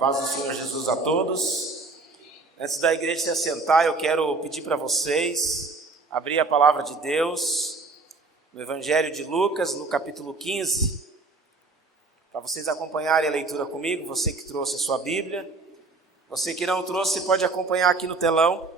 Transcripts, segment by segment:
Paz do Senhor Jesus a todos. Antes da igreja se assentar, eu quero pedir para vocês abrir a palavra de Deus no Evangelho de Lucas, no capítulo 15, para vocês acompanharem a leitura comigo. Você que trouxe a sua Bíblia, você que não trouxe, pode acompanhar aqui no telão.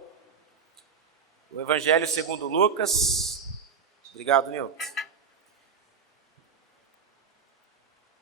O Evangelho segundo Lucas. Obrigado, Nilton.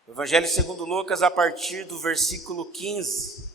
O Evangelho segundo Lucas, a partir do versículo 15,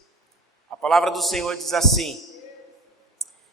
a palavra do Senhor diz assim: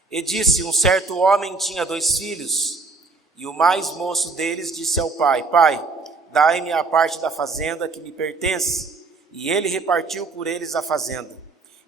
E disse, um certo homem tinha 2 filhos, e o mais moço deles disse ao pai: Pai, dai-me a parte da fazenda que me pertence. E ele repartiu por eles a fazenda.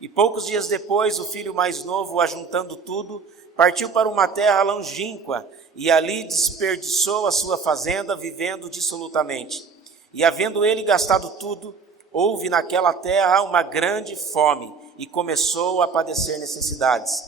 E poucos dias depois, o filho mais novo, ajuntando tudo, partiu para uma terra longínqua, e ali desperdiçou a sua fazenda, vivendo dissolutamente. E havendo ele gastado tudo, houve naquela terra uma grande fome, e começou a padecer necessidades.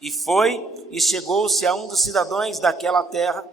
E foi, e chegou-se a um dos cidadãos daquela terra,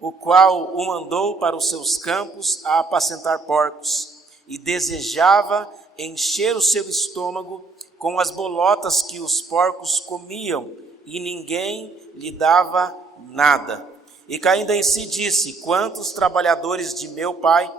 o qual o mandou para os seus campos a apacentar porcos, e desejava encher o seu estômago com as bolotas que os porcos comiam, e ninguém lhe dava nada. E caindo em si disse: Quantos trabalhadores de meu pai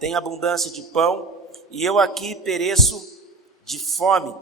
têm abundância de pão, e eu aqui pereço de fome.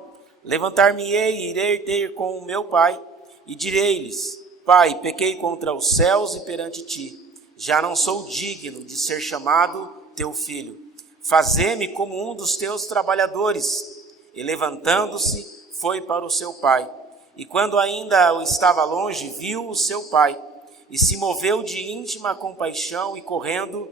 Levantar-me-ei e irei ter com o meu pai, e direi-lhes: Pai, pequei contra os céus e perante ti. Já não sou digno de ser chamado teu filho. Fazê-me como um dos teus trabalhadores. E levantando-se, foi para o seu pai. E quando ainda o estava longe, viu o seu pai, e se moveu de íntima compaixão, e correndo,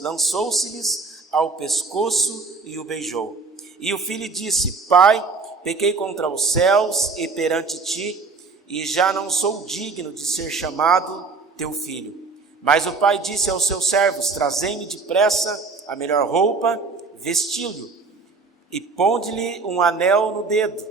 lançou-se-lhes ao pescoço e o beijou. E o filho disse: Pai, pequei contra os céus e perante ti, e já não sou digno de ser chamado teu filho. Mas o pai disse aos seus servos: Trazei-me depressa a melhor roupa, vesti-lo, e ponde-lhe um anel no dedo,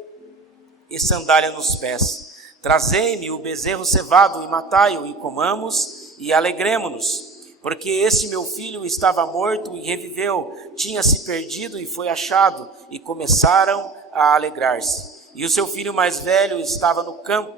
e sandália nos pés. Trazei-me o bezerro cevado, e matai-o, e comamos, e alegremo-nos. Porque este meu filho estava morto e reviveu, tinha-se perdido e foi achado, e começaram a alegrar-se. E o seu filho mais velho estava no campo,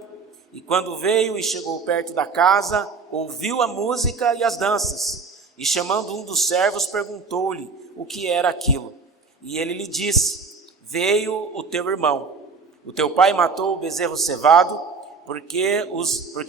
e quando veio e chegou perto da casa, ouviu a música e as danças, e chamando um dos servos, perguntou-lhe o que era aquilo. E ele lhe disse: Veio o teu irmão, o teu pai matou o bezerro cevado, porque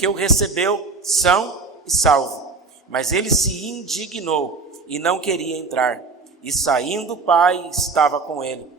o recebeu são e salvo. Mas ele se indignou e não queria entrar. E saindo o pai estava com ele.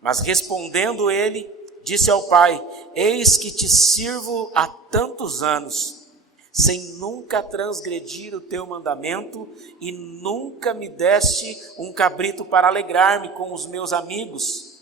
Mas respondendo ele, disse ao pai: Eis que te sirvo há tantos anos, sem nunca transgredir o teu mandamento, e nunca me deste um cabrito para alegrar-me com os meus amigos.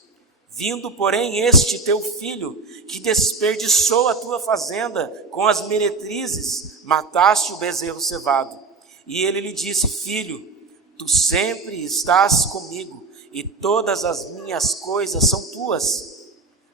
Vindo, porém, este teu filho, que desperdiçou a tua fazenda com as meretrizes, mataste o bezerro cevado. E ele lhe disse: Filho, tu sempre estás comigo, e todas as minhas coisas são tuas.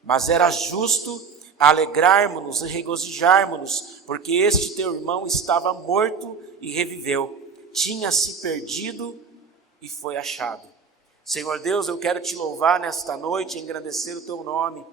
Mas era justo alegrarmos-nos e regozijarmos-nos, porque este teu irmão estava morto e reviveu, tinha-se perdido e foi achado. Senhor Deus, eu quero te louvar nesta noite, engrandecer o teu nome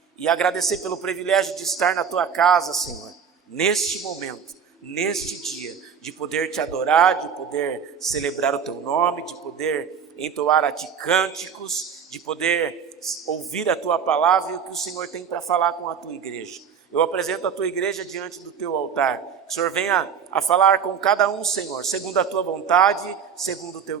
e agradecer pelo privilégio de estar na tua casa, Senhor, neste momento, neste dia, de poder te adorar, de poder celebrar o teu nome, de poder entoar a ti cânticos, de poder ouvir a tua palavra e o que o Senhor tem para falar com a tua igreja. Eu apresento a tua igreja diante do teu altar. Que o Senhor venha a falar com cada um, Senhor, segundo a tua vontade, segundo o teu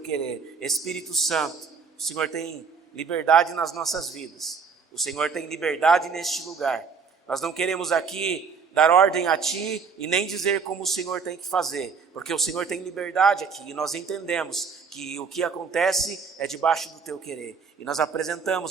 querer. Espírito Santo, o Senhor tem liberdade nas nossas vidas. O Senhor tem liberdade neste lugar. Nós não queremos aqui dar ordem a ti e nem dizer como o Senhor tem que fazer, porque o Senhor tem liberdade aqui e nós entendemos que o que acontece é debaixo do teu querer. E nós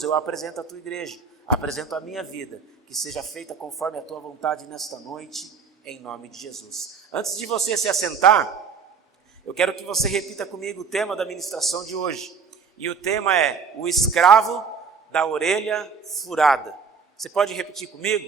eu apresento a tua igreja, apresento a minha vida, que seja feita conforme a tua vontade nesta noite, em nome de Jesus. Antes de você se assentar, eu quero que você repita comigo o tema da ministração de hoje. E o tema é: o escravo da orelha furada. Você pode repetir comigo?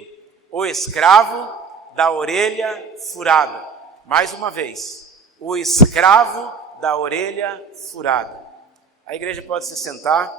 O escravo da orelha furada. Mais uma vez. O escravo da orelha furada. A igreja pode se sentar.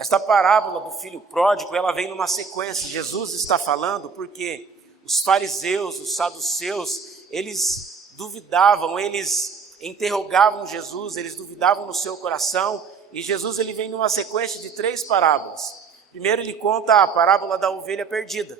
Esta parábola do filho pródigo, ela vem numa sequência. Jesus está falando porque os fariseus, os saduceus, eles duvidavam, eles interrogavam Jesus, eles duvidavam no seu coração, e Jesus ele vem numa sequência de 3 parábolas. Primeiro ele conta a parábola da ovelha perdida,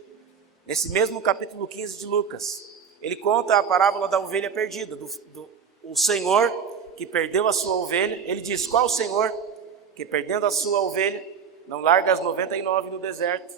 nesse mesmo capítulo 15 de Lucas. Ele conta a parábola da ovelha perdida, o Senhor que perdeu a sua ovelha. Ele diz: qual o Senhor que, perdendo a sua ovelha, não larga as 99 no deserto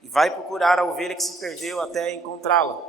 e vai procurar a ovelha que se perdeu até encontrá-la,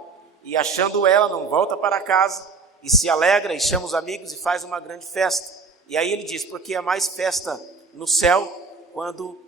e achando ela não volta para casa e se alegra e chama os amigos e faz uma grande festa. E aí ele diz: porque há mais festa no céu quando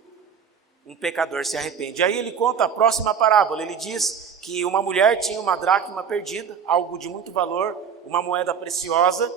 um pecador se arrepende. E aí ele conta a próxima parábola. Ele diz que uma mulher tinha uma dracma perdida, algo de muito valor, uma moeda preciosa.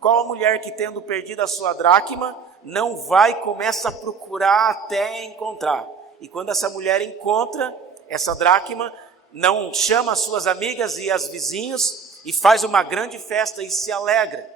Qual a mulher que, tendo perdido a sua dracma, não vai e começa a procurar até encontrar? E quando essa mulher encontra essa dracma, não chama as suas amigas e as vizinhos e faz uma grande festa e se alegra,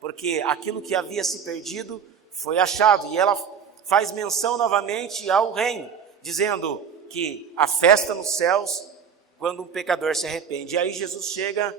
porque aquilo que havia se perdido foi achado. E ela faz menção novamente ao reino, dizendo que a festa nos céus quando um pecador se arrepende. E aí Jesus chega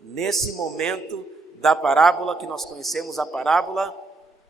nesse momento da parábola que nós conhecemos, a parábola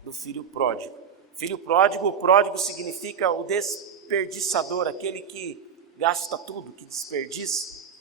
do filho pródigo. Filho pródigo, o pródigo significa o desperdiçador, aquele que gasta tudo, que desperdiça.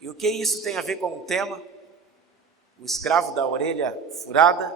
E o que isso tem a ver com o tema? O escravo da orelha furada.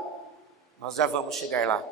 Nós já vamos chegar lá.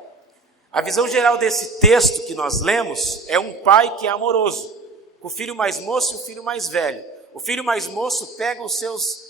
A visão geral desse texto que nós lemos é um pai que é amoroso, com o filho mais moço e o filho mais velho. O filho mais moço pega os seus,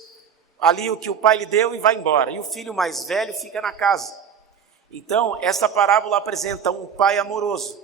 ali o que o pai lhe deu e vai embora, e o filho mais velho fica na casa. Então, essa parábola apresenta um pai amoroso,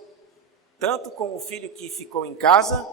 tanto com o filho que ficou em casa,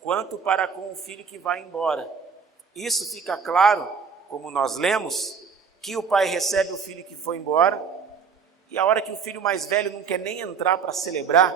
quanto para com o filho que vai embora. Isso fica claro, como nós lemos, que o pai recebe o filho que foi embora, e a hora que o filho mais velho não quer nem entrar para celebrar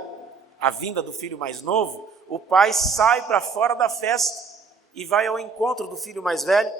a vinda do filho mais novo, o pai sai para fora da festa e vai ao encontro do filho mais velho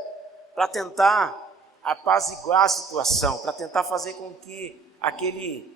para tentar apaziguar a situação, para tentar fazer com que aquele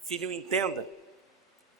filho entenda.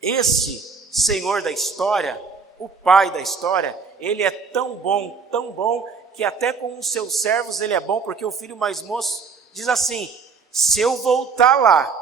Esse Senhor da história, o pai da história, ele é tão bom, que até com os seus servos ele é bom, porque o filho mais moço diz assim: se eu voltar lá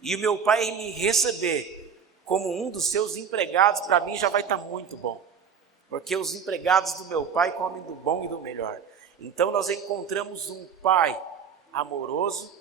e o meu pai me receber como um dos seus empregados, para mim já vai estar muito bom, porque os empregados do meu pai comem do bom e do melhor. Então nós encontramos um pai amoroso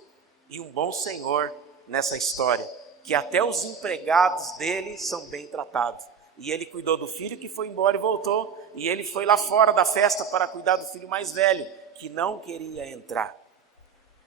e um bom Senhor nessa história, que até os empregados dele são bem tratados. E ele cuidou do filho que foi embora e voltou, e ele foi lá fora da festa para cuidar do filho mais velho, que não queria entrar.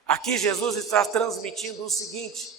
Aqui Jesus está transmitindo o seguinte: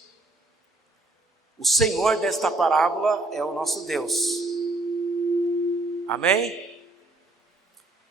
o Senhor desta parábola é o nosso Deus. Amém?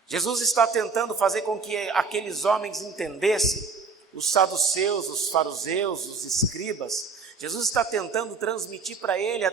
Jesus está tentando fazer com que aqueles homens entendessem, os saduceus, os fariseus, os escribas. Jesus está tentando transmitir para ele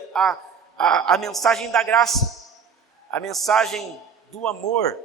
a mensagem da graça, a mensagem do amor,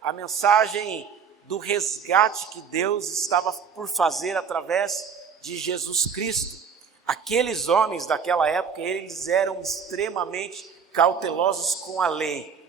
a mensagem do resgate que Deus estava por fazer através de Jesus Cristo. Aqueles homens daquela época, eles eram extremamente cautelosos com a lei.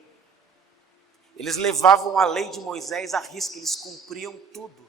Eles levavam a lei de Moisés à risca, eles cumpriam tudo.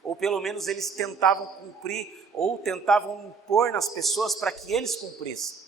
Ou pelo menos eles tentavam cumprir, ou tentavam impor nas pessoas para que eles cumprissem.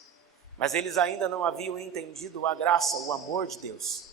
Mas eles ainda não haviam entendido a graça, o amor de Deus.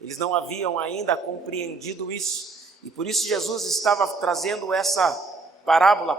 Eles não haviam ainda compreendido isso. E por isso Jesus estava trazendo essa parábola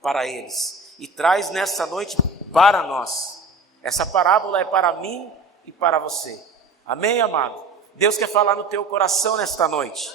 para eles. E traz nessa noite para nós. Essa parábola é para mim e para você. Amém, amado? Deus quer falar no teu coração nesta noite.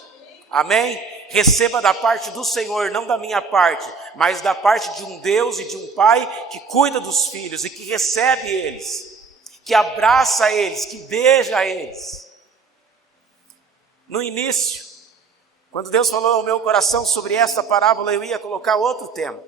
Amém? Receba da parte do Senhor, não da minha parte, mas da parte de um Deus e de um Pai que cuida dos filhos e que recebe eles, que abraça eles, que beija eles. No início, quando Deus falou ao meu coração sobre esta parábola, eu ia colocar outro tema.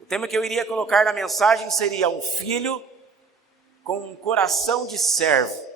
O tema que eu iria colocar na mensagem seria um filho com um coração de servo.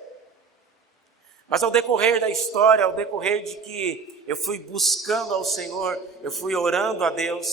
Mas ao decorrer da história, ao decorrer de que eu fui buscando ao Senhor, eu fui orando a Deus,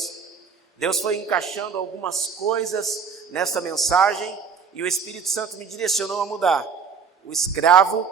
Deus foi encaixando algumas coisas nessa mensagem, e o Espírito Santo me direcionou a mudar. O escravo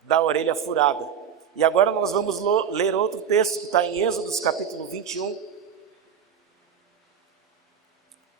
da orelha furada. E agora nós vamos ler outro texto que está em Êxodos capítulo 21.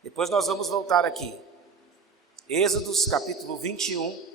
Depois nós vamos voltar aqui. Êxodos capítulo 21.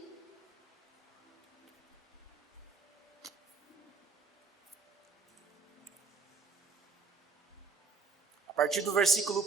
A partir do versículo 1,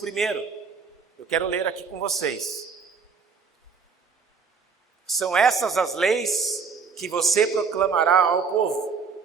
eu quero ler aqui com vocês. São essas as leis que você proclamará ao povo.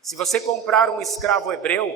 Se você comprar um escravo hebreu,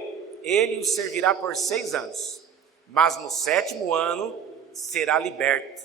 ele o servirá por 6 anos, mas no 7º ano será liberto,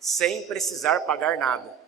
sem precisar pagar nada.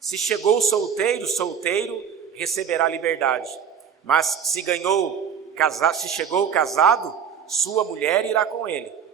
Se chegou solteiro, receberá liberdade, mas se chegou casado, sua mulher irá com ele.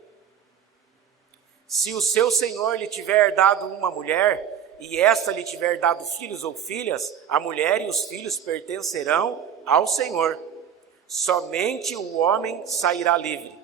Se o seu senhor lhe tiver dado uma mulher, e esta lhe tiver dado filhos ou filhas, a mulher e os filhos pertencerão ao senhor. Somente o homem sairá livre.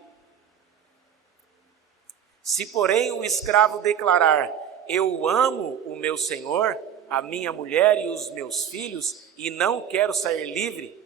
Se, porém, o escravo declarar: eu amo o meu senhor, a minha mulher e os meus filhos, e não quero sair livre,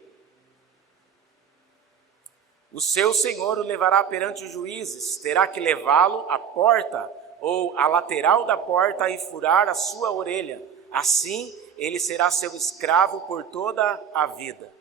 o seu senhor o levará perante os juízes, terá que levá-lo à porta ou à lateral da porta e furar a sua orelha. Assim, ele será seu escravo por toda a vida.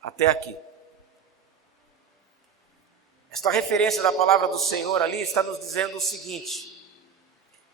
Até aqui. Esta referência da palavra do Senhor ali está nos dizendo o seguinte,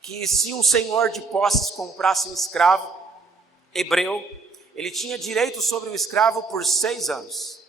que se um senhor de posses comprasse um escravo hebreu, ele tinha direito sobre o escravo por 6 anos.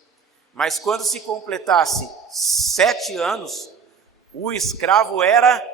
Mas quando se completasse 7 anos, o escravo era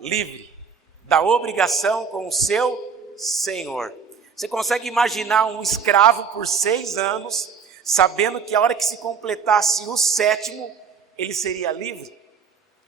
livre da obrigação com o seu senhor. Você consegue imaginar um escravo por 6 anos, sabendo que a hora que se completasse o 7º, ele seria livre?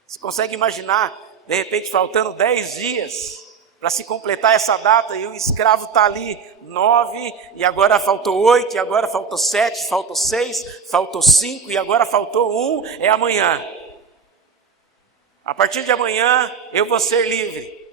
Você consegue imaginar, de repente, faltando 10 dias para se completar essa data, e o escravo está ali 9, e agora faltou 8, e agora faltou 7, faltou 6, faltou 5, e agora faltou 1, é amanhã. A partir de amanhã eu vou ser livre.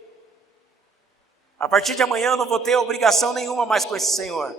A partir de amanhã eu não vou ter obrigação nenhuma mais com esse senhor.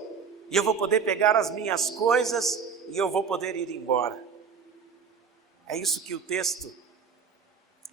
E eu vou poder pegar as minhas coisas e eu vou poder ir embora. É isso que o texto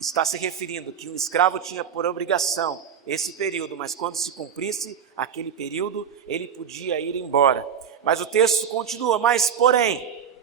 está se referindo, que o escravo tinha por obrigação esse período, mas quando se cumprisse aquele período, ele podia ir embora. Mas o texto continua, mas porém,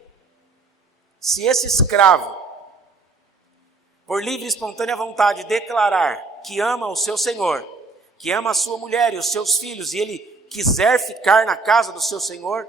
se esse escravo, por livre e espontânea vontade, declarar que ama o seu senhor, que ama a sua mulher e os seus filhos, e ele quiser ficar na casa do seu senhor,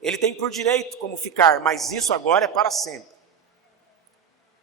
ele tem por direito como ficar, mas isso agora é para sempre.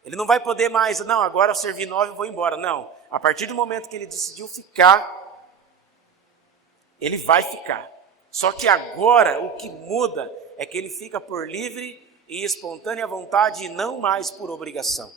Ele não vai poder mais, não, agora eu servi 9 e vou embora. Não, a partir do momento que ele decidiu ficar, ele vai ficar. Só que agora o que muda é que ele fica por livre e espontânea vontade e não mais por obrigação.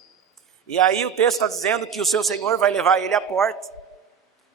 E aí o texto está dizendo que o seu senhor vai levar ele à porta,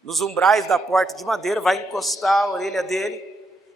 nos umbrais da porta de madeira, vai encostar a orelha dele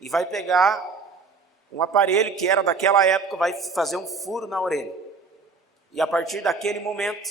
e vai pegar um aparelho que era daquela época, vai fazer um furo na orelha. E a partir daquele momento,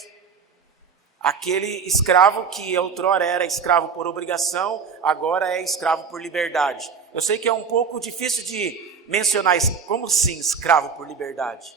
aquele escravo que outrora era escravo por obrigação, agora é escravo por liberdade. Eu sei que é um pouco difícil de mencionar isso. Como assim escravo por liberdade?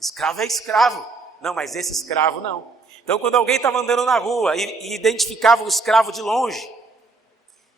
Escravo é escravo. Não, mas esse escravo não. Então quando alguém estava andando na rua e identificava o escravo de longe,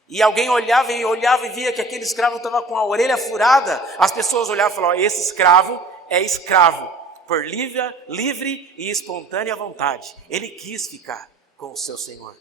e alguém olhava e via que aquele escravo estava com a orelha furada, as pessoas olhavam e falavam: esse escravo é escravo por livre e espontânea vontade. Ele quis ficar com o seu senhor.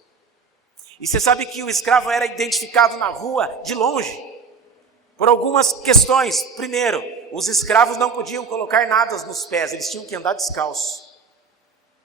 E você sabe que o escravo era identificado na rua de longe, por algumas questões. Primeiro, os escravos não podiam colocar nada nos pés, eles tinham que andar descalço.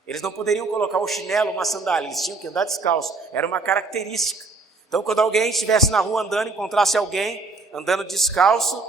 Eles não poderiam colocar um chinelo, uma sandália, eles tinham que andar descalço, era uma característica. Então quando alguém estivesse na rua andando, encontrasse alguém andando descalço,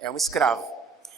é um escravo.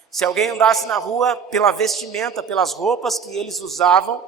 Se alguém andasse na rua pela vestimenta, pelas roupas que eles usavam,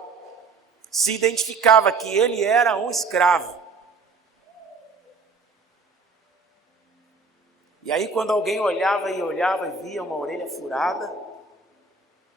se identificava que ele era um escravo. E aí quando alguém olhava e via uma orelha furada,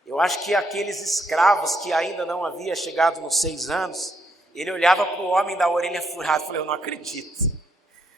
Eu acho que aqueles escravos que ainda não havia chegado nos 6 anos, ele olhava para o homem da orelha furada e falou: eu não acredito.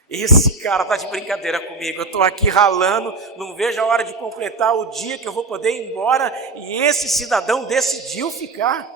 Esse cara está de brincadeira comigo, eu estou aqui ralando, não vejo a hora de completar o dia que eu vou poder ir embora, e esse cidadão decidiu ficar,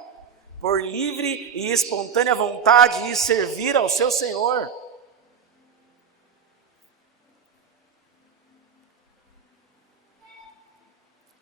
por livre e espontânea vontade, e servir ao seu Senhor.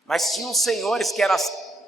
Mas tinham senhores que eram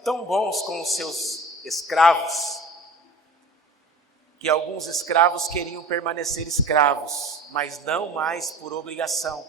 tão bons com os seus escravos, que alguns escravos queriam permanecer escravos, mas não mais por obrigação,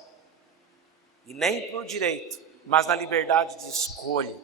e nem por direito, mas na liberdade de escolha.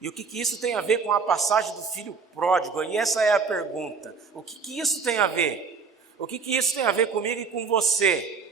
E o que isso tem a ver com a passagem do filho pródigo? E essa é a pergunta. O que isso tem a ver? O que isso tem a ver comigo e com você?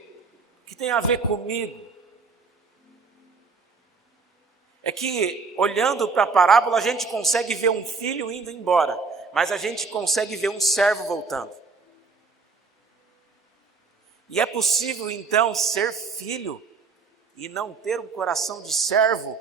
O que tem a ver comigo? É que, olhando para a parábola, a gente consegue ver um filho indo embora, mas a gente consegue ver um servo voltando. E é possível, então, ser filho e não ter um coração de servo?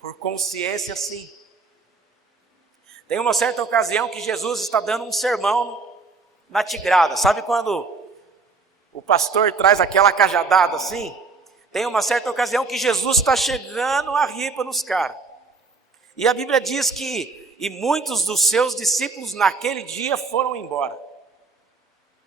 Por consciência, sim. Tem uma certa ocasião que Jesus está dando um sermão na tigrada. Sabe quando o pastor traz aquela cajadada assim? Tem uma certa ocasião que Jesus está chegando a ripa nos caras. E a Bíblia diz que muitos dos seus discípulos naquele dia foram embora.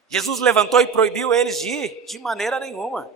Jesus levantou e proibiu eles de ir? De maneira nenhuma.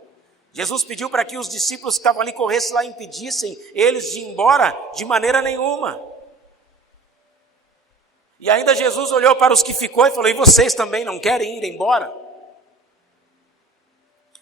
Jesus pediu para que os discípulos que estavam ali corressem lá e impedissem eles de ir embora? De maneira nenhuma. E ainda Jesus olhou para os que ficou e falou: e vocês também não querem ir embora?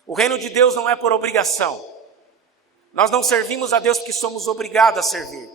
O reino de Deus não é por obrigação. Nós não servimos a Deus porque somos obrigados a servir.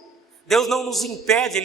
Deus não nos impede,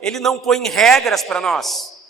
Ele não põe regras para nós.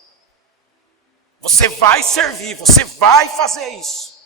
Você vai servir, você vai fazer isso.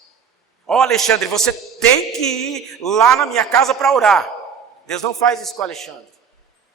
Ó, Alexandre, você tem que ir lá na minha casa para orar. Deus não faz isso com o Alexandre.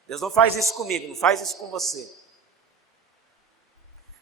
Deus não faz isso comigo, não faz isso com você.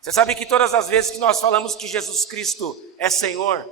Você sabe que todas as vezes que nós falamos que Jesus Cristo é Senhor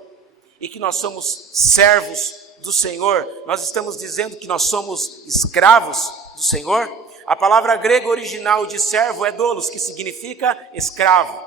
e que nós somos servos do Senhor, nós estamos dizendo que nós somos escravos do Senhor? A palavra grega original de servo é doulos, que significa escravo.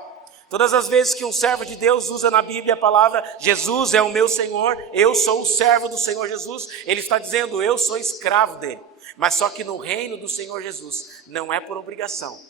Todas as vezes que um servo de Deus usa na Bíblia a palavra Jesus é o meu Senhor, eu sou o servo do Senhor Jesus, ele está dizendo eu sou escravo dele. Mas só que no reino do Senhor Jesus não é por obrigação,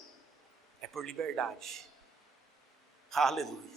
é por liberdade. Aleluia.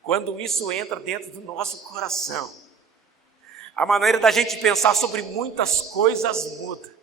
Quando isso entra dentro do nosso coração, a maneira da gente pensar sobre muitas coisas muda.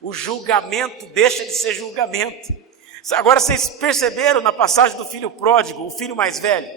O julgamento deixa de ser julgamento. Agora vocês perceberam na passagem do filho pródigo, o filho mais velho?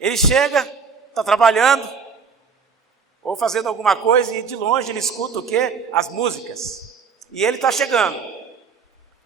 Ele chega, está trabalhando, ou fazendo alguma coisa, e de longe ele escuta o quê? As músicas. E ele está chegando.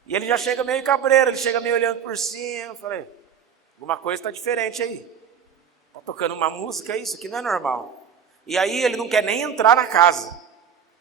E ele já chega meio cabreiro, ele chega meio olhando por cima. Eu falei, alguma coisa está diferente aí. Está tocando uma música, isso aqui não é normal. E aí ele não quer nem entrar na casa.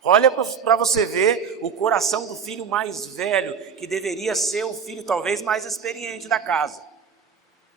Olha para você ver o coração do filho mais velho, que deveria ser o filho talvez mais experiente da casa.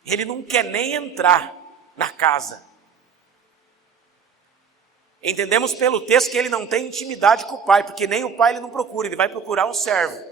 Ele não quer nem entrar na casa. Entendemos pelo texto que ele não tem intimidade com o pai, porque nem o pai ele não procura, ele vai procurar um servo.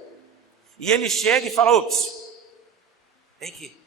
E ele chega e fala, ops, vem aqui.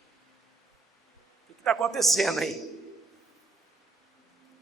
O que está acontecendo aí?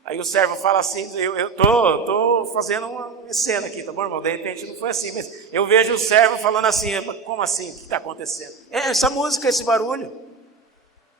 Aí o servo fala assim, eu tô fazendo uma cena aqui, tá bom, irmão? De repente não foi assim, mas eu vejo o servo falando assim, como assim? O que está acontecendo? É essa música, esse barulho.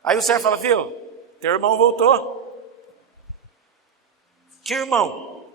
Aí o servo fala, viu, teu irmão voltou. Que irmão?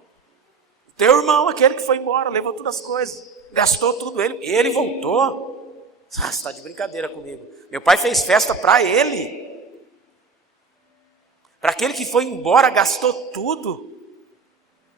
Teu irmão, aquele que foi embora, levou todas as coisas, gastou tudo, ele voltou. Ah, você está de brincadeira comigo. Meu pai fez festa para ele. Para aquele que foi embora, gastou tudo,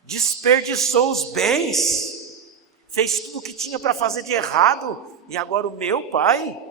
desperdiçou os bens, fez tudo o que tinha para fazer de errado, e agora o meu pai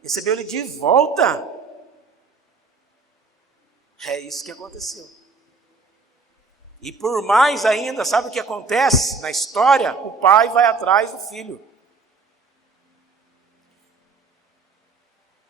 recebeu ele de volta. É isso que aconteceu. E por mais ainda, sabe o que acontece na história? O pai vai atrás do filho.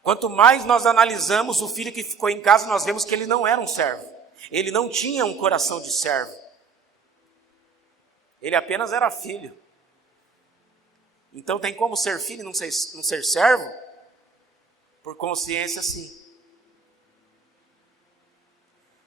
Quanto mais nós analisamos o filho que ficou em casa, nós vemos que ele não era um servo. Ele não tinha um coração de servo. Ele apenas era filho. Então tem como ser filho e não ser servo? Por consciência, sim.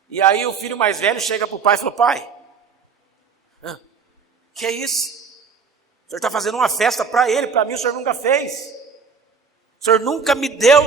E aí o filho mais velho chega para o pai e fala: pai, que é isso? O senhor está fazendo uma festa para ele, para mim o senhor nunca fez. O senhor nunca me deu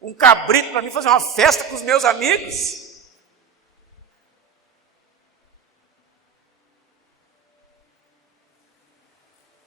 um cabrito para mim fazer uma festa com os meus amigos.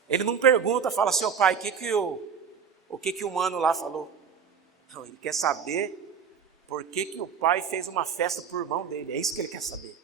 Ele não pergunta, fala: seu pai, o que o mano lá falou? Não, ele quer saber por que o pai fez uma festa por irmão dele. É isso que ele quer saber.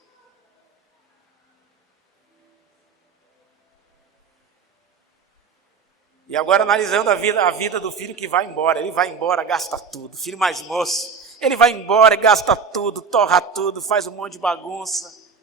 E agora analisando a vida do filho que vai embora. Ele vai embora, gasta tudo. Filho mais moço, ele vai embora, gasta tudo, torra tudo, faz um monte de bagunça.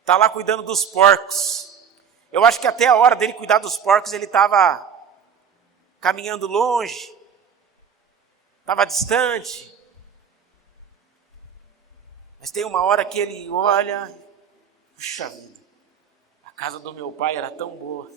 Está lá cuidando dos porcos. Eu acho que até a hora dele cuidar dos porcos, ele estava caminhando longe, estava distante. Mas tem uma hora que ele olha, puxa vida, a casa do meu pai era tão boa.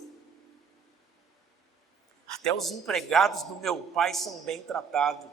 Até os empregados do meu pai são bem tratados.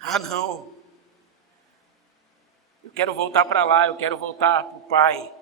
Ah, não. Eu quero voltar para lá, eu quero voltar para o pai.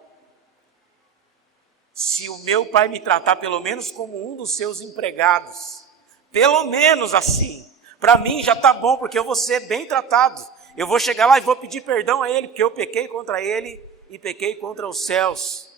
Se o meu pai me tratar pelo menos como um dos seus empregados, pelo menos assim, para mim já está bom, porque eu vou ser bem tratado. Eu vou chegar lá e vou pedir perdão a ele, porque eu pequei contra ele e pequei contra os céus.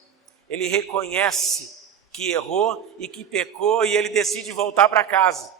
Ele reconhece que errou e que pecou e ele decide voltar para casa.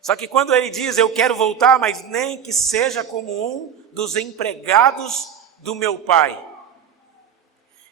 Só que quando ele diz: eu quero voltar, mas nem que seja como um dos empregados do meu pai.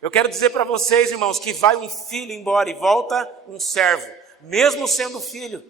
Eu quero dizer para vocês, irmãos, que vai um filho embora e volta um servo, mesmo sendo filho.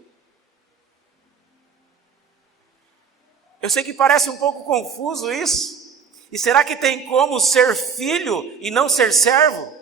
Eu sei que parece um pouco confuso isso. E será que tem como ser filho e não ser servo?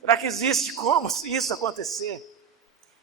Será que existe como isso acontecer?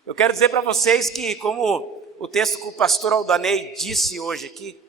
Eu quero dizer para vocês que, como o texto que o pastor Aldanei disse hoje aqui,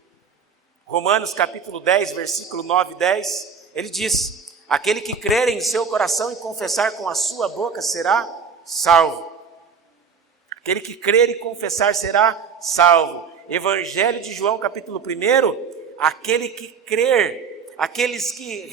Romanos capítulo 10, versículo 9 e 10, ele diz: aquele que crer em seu coração e confessar com a sua boca será salvo. Aquele que crer e confessar será salvo. Evangelho de João capítulo 1, aquele que crer, aqueles que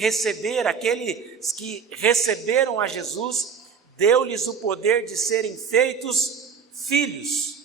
receberam a Jesus, deu-lhes o poder de serem feitos filhos.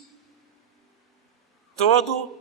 Todo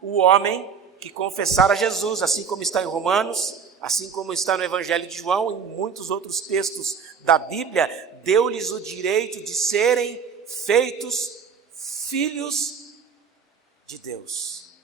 o homem que confessar a Jesus, assim como está em Romanos, assim como está no Evangelho de João, e em muitos outros textos da Bíblia, deu-lhes o direito de serem feitos filhos de Deus.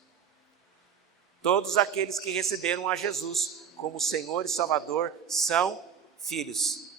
Todos aqueles que receberam a Jesus como Senhor e Salvador são filhos.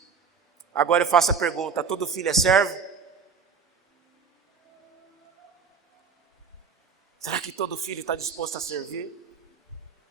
Agora eu faço a pergunta: todo filho é servo? Será que todo filho está disposto a servir?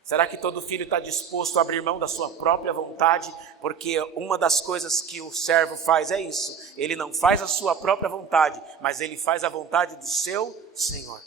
Será que todo filho está disposto a abrir mão da sua própria vontade? Porque uma das coisas que o servo faz é isso. Ele não faz a sua própria vontade, mas ele faz a vontade do seu Senhor.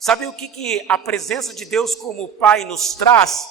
Sabe o que a presença de Deus como Pai nos traz?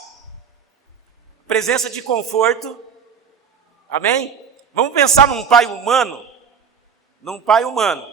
Presença de conforto. Amém? Vamos pensar num pai humano. Num pai humano.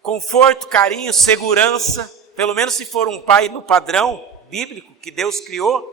Conforto, carinho, segurança. Pelo menos se for um pai no padrão bíblico que Deus criou.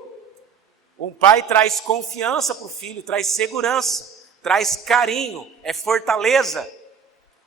Um pai traz confiança para o filho, traz segurança, traz carinho, é fortaleza.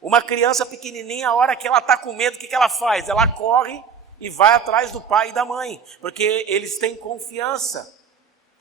Uma criança pequenininha, a hora que ela está com medo, o que ela faz? Ela corre e vai atrás do pai e da mãe, porque eles têm confiança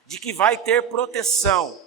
de que vai ter proteção.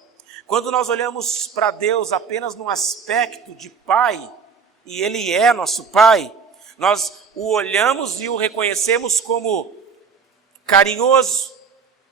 Quando nós olhamos para Deus apenas no aspecto de pai, e Ele é nosso pai, nós o olhamos e o reconhecemos como carinhoso,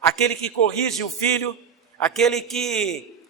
aquele que corrige o filho, aquele que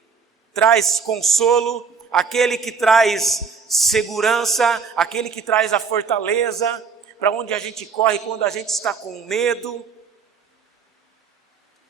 traz consolo, aquele que traz segurança, aquele que traz a fortaleza, para onde a gente corre quando a gente está com medo.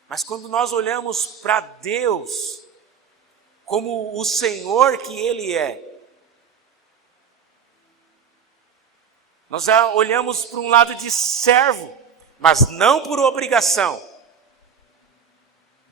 Mas quando nós olhamos para Deus, como o Senhor que Ele é, Nós olhamos para um lado de servo, mas não por obrigação.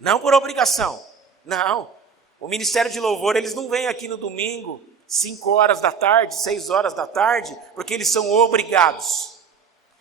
Não por obrigação. Não. O Ministério de Louvor, eles não vêm aqui no domingo, 5 horas da tarde, 6 horas da tarde, porque eles são obrigados.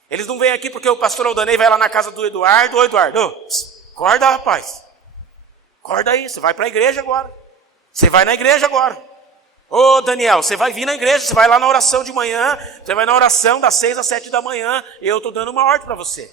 Eles não vêm aqui porque o pastor Aldanei vai lá na casa do Eduardo. Ô Eduardo, acorda, rapaz. Acorda aí, você vai para a igreja agora. Você vai na igreja agora. Ô Daniel, você vai vir na igreja, você vai lá na oração de manhã, você vai na oração das 6 às 7 da manhã, e eu estou dando uma ordem para você.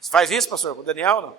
Você faz isso, pastor, com o Daniel, não?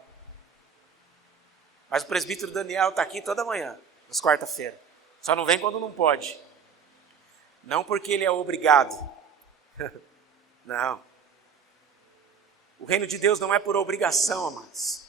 Mas o presbítero Daniel está aqui toda manhã, às quarta-feira. Só não vem quando não pode. Não porque ele é obrigado. Não. O reino de Deus não é por obrigação, amados.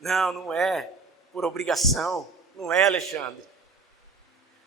Não, não é por obrigação. Não é, Alexandre.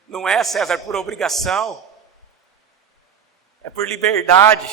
Não é, César, por obrigação. É por liberdade.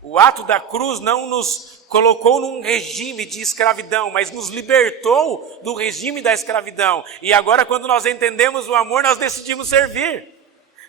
O ato da cruz não nos colocou num regime de escravidão, mas nos libertou do regime da escravidão. E agora, quando nós entendemos o amor, nós decidimos servir.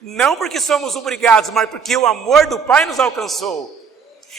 Não porque somos obrigados, mas porque o amor do Pai nos alcançou.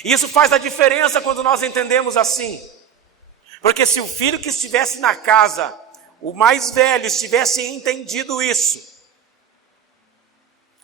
E isso faz a diferença quando nós entendemos assim. Porque se o filho que estivesse na casa, o mais velho, estivesse entendido isso,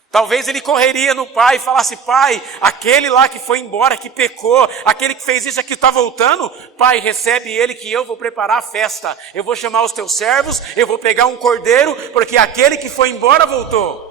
talvez ele correria no pai e falasse: pai, aquele lá que foi embora, que pecou, aquele que fez isso aqui está voltando, pai, recebe ele que eu vou preparar a festa, eu vou chamar os teus servos, eu vou pegar um cordeiro, porque aquele que foi embora voltou.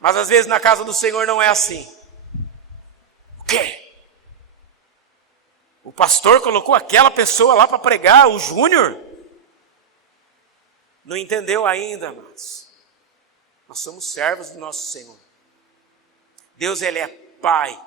Mas às vezes na casa do Senhor não é assim. O quê? O pastor colocou aquela pessoa lá para pregar, o Júnior? Não entendeu ainda, amados. Nós somos servos do nosso Senhor. Deus, Ele é Pai.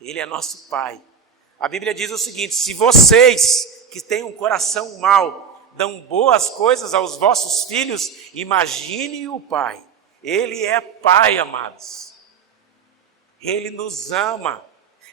Ele é nosso Pai. A Bíblia diz o seguinte: se vocês que têm um coração mau dão boas coisas aos vossos filhos, imagine o Pai. Ele é Pai, amados. Ele nos ama.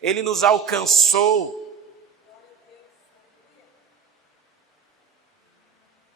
Ele nos alcançou.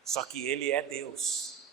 Só que Ele é Deus,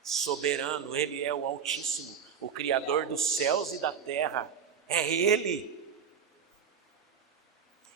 soberano, Ele é o Altíssimo, o Criador dos céus e da terra, é Ele.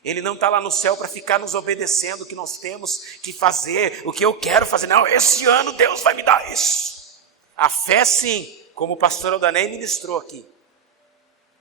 Ele não está lá no céu para ficar nos obedecendo o que nós temos que fazer, o que eu quero fazer. Não, esse ano Deus vai me dar isso. A fé sim, como o pastor Aldanei ministrou aqui,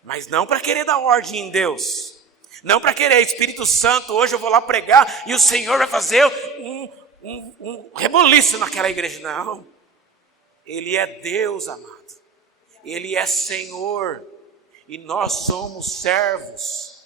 mas não para querer dar ordem em Deus, não para querer, Espírito Santo, hoje eu vou lá pregar e o Senhor vai fazer um reboliço naquela igreja. Não, Ele é Deus, amado. Ele é Senhor. E nós somos servos.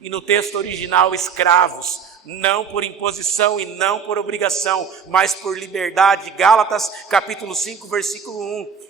E no texto original, escravos. Não por imposição e não por obrigação, mas por liberdade. Gálatas capítulo 5, versículo 1.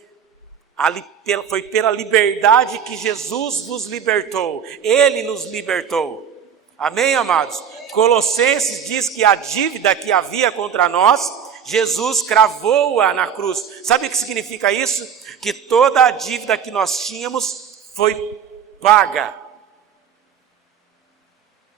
Foi pela liberdade que Jesus vos libertou. Ele nos libertou. Amém, amados? Colossenses diz que a dívida que havia contra nós, Jesus cravou-a na cruz. Sabe o que significa isso? Que toda a dívida que nós tínhamos foi paga.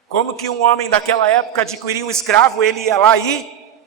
Como que um homem daquela época adquiria um escravo? Ele ia lá e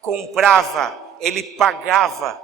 comprava, ele pagava.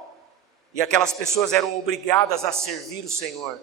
E aquelas pessoas eram obrigadas a servir o Senhor.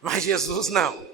Mas Jesus não.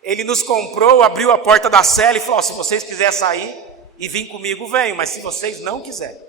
Ele nos comprou, abriu a porta da cela e falou: se vocês quiserem sair e vir comigo, venham. Mas se vocês não quiserem,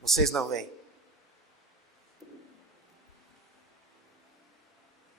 vocês não vêm.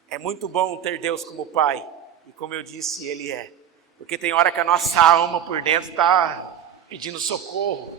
É muito bom ter Deus como Pai. E como eu disse, Ele é. Porque tem hora que a nossa alma por dentro está pedindo socorro.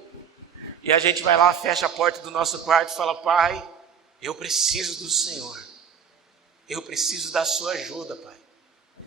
E a gente vai lá, fecha a porta do nosso quarto e fala: Pai, eu preciso do Senhor. Eu preciso da sua ajuda, Pai.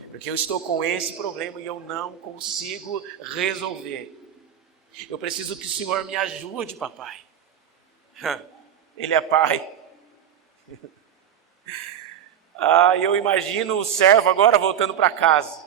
Porque eu estou com esse problema e eu não consigo resolver. Eu preciso que o Senhor me ajude, papai. Ele é Pai. Eu imagino o servo agora voltando para casa,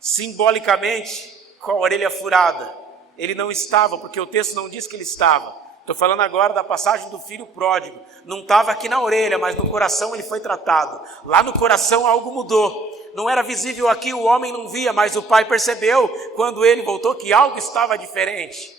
simbolicamente com a orelha furada. Ele não estava, porque o texto não diz que ele estava. Estou falando agora da passagem do filho pródigo. Não estava aqui na orelha, mas no coração ele foi tratado. Lá no coração algo mudou. Não era visível aqui, o homem não via, mas o pai percebeu, quando ele voltou, que algo estava diferente.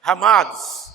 Amados,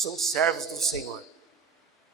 somos servos do Senhor,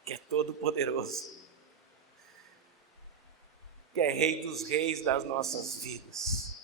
que é todo poderoso, que é Rei dos reis das nossas vidas.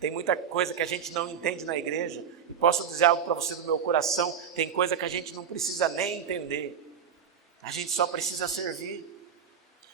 Tem muita coisa que a gente não entende na igreja, e posso dizer algo para você do meu coração, tem coisa que a gente não precisa nem entender, a gente só precisa servir.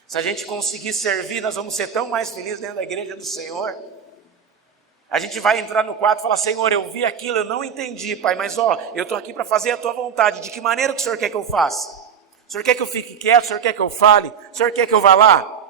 Se a gente conseguir servir, nós vamos ser tão mais felizes dentro da igreja do Senhor. A gente vai entrar no quarto e falar: Senhor, eu vi aquilo, eu não entendi, Pai, mas eu estou aqui para fazer a Tua vontade. De que maneira que o Senhor quer que eu faça? O Senhor quer que eu fique quieto? O Senhor quer que eu fale? O Senhor quer que eu vá lá?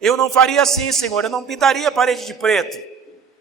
Eu não faria assim, Senhor, eu não pintaria a parede de preto.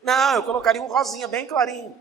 Não, eu colocaria um rosinha bem clarinho,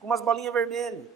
com umas bolinhas vermelhas.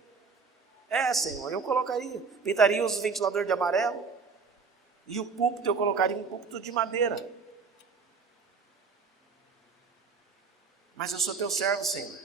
Senhor, eu colocaria, pintaria os ventiladores de amarelo, e o púlpito eu colocaria um púlpito de madeira. Mas eu sou teu servo, Senhor.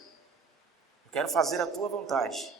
Eu quero fazer a tua vontade.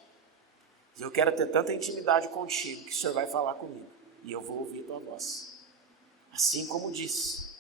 E eu quero ter tanta intimidade contigo, que o Senhor vai falar comigo, e eu vou ouvir tua voz. Assim como disse,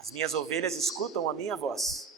as minhas ovelhas escutam a minha voz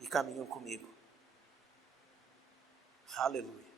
e caminham comigo. Aleluia.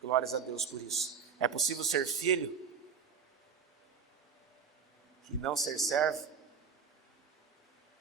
Glórias a Deus por isso. É possível ser filho e não ser servo?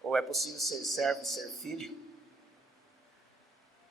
Ou é possível ser servo e ser filho?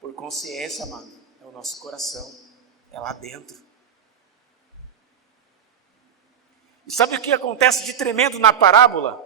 Por consciência, amado, é o nosso coração, é lá dentro. E sabe o que acontece de tremendo na parábola?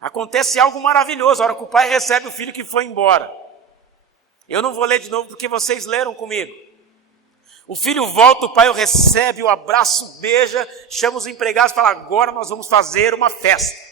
Acontece algo maravilhoso, a hora que o pai recebe o filho que foi embora. Eu não vou ler de novo porque vocês leram comigo. O filho volta, o pai o recebe, o abraça, o beija, chama os empregados e fala: agora nós vamos fazer uma festa.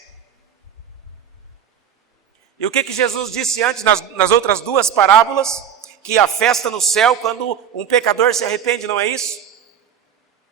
E o que Jesus disse antes nas outras duas parábolas? Que a festa no céu quando um pecador se arrepende, não é isso?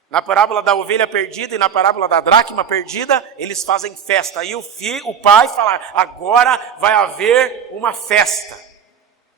Na parábola da ovelha perdida e na parábola da dracma perdida, eles fazem festa. E o pai fala: agora vai haver uma festa.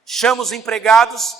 Chama os empregados,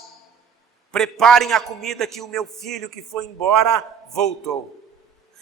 preparem a comida que o meu filho que foi embora voltou.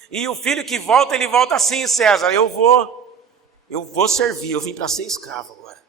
E o filho que volta, ele volta assim: César, eu vou servir, eu vim para ser escravo agora.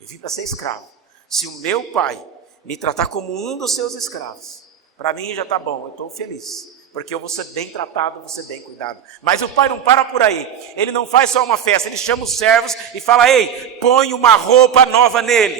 Eu vim para ser escravo. Se o meu pai me tratar como um dos seus escravos, para mim já está bom, eu estou feliz. Porque eu vou ser bem tratado, vou ser bem cuidado. Mas o pai não para por aí. Ele não faz só uma festa, ele chama os servos e fala: ei, põe uma roupa nova nele.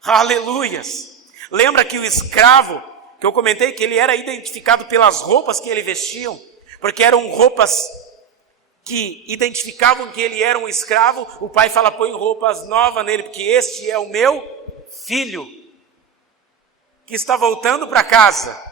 Aleluias. Lembra que o escravo, que eu comentei que ele era identificado pelas roupas que ele vestiam, porque eram roupas que identificavam que ele era um escravo. O pai fala: põe roupas novas nele, porque este é o meu filho, que está voltando para casa.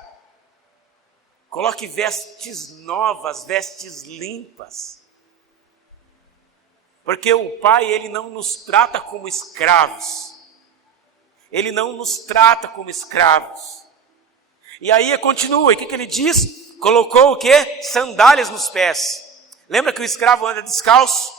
Coloque vestes novas, vestes limpas. Porque o pai, ele não nos trata como escravos. Ele não nos trata como escravos. E aí continua, e o que ele diz? Colocou o quê? Sandálias nos pés. Lembra que o escravo anda descalço?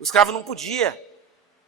O escravo não podia.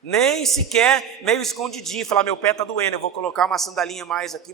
Nem sequer meio escondidinho, falar: meu pé está doendo, eu vou colocar uma sandalinha mais aqui.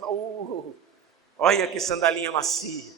Olha que sandalinha macia.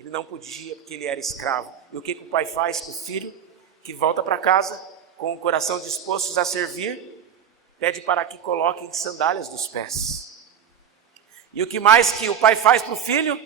Ele não podia porque ele era escravo. E o que o pai faz com o filho que volta para casa com o coração disposto a servir? Pede para que coloquem sandálias nos pés. E o que mais que o pai faz para o filho?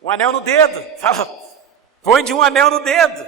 Um anel no dedo. Fala: põe de um anel no dedo.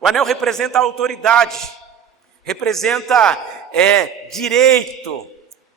O anel representa a autoridade, representa direito,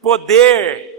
poder.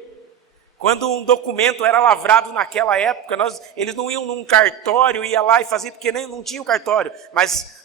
Quando um documento era lavrado naquela época, eles não iam num cartório, ia lá e fazia, porque nem não tinha o cartório, mas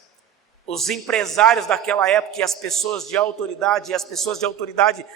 os empresários daquela época e as pessoas de autoridade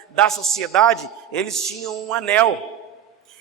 da sociedade, eles tinham um anel.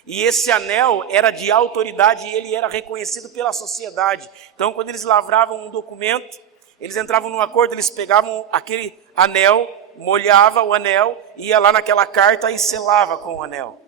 E esse anel era de autoridade e ele era reconhecido pela sociedade. Então, quando eles lavravam um documento, eles entravam num acordo, eles pegavam aquele anel, molhavam o anel, ia lá naquela carta e selava com o anel.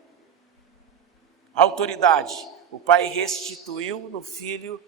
Autoridade. O pai restituiu no filho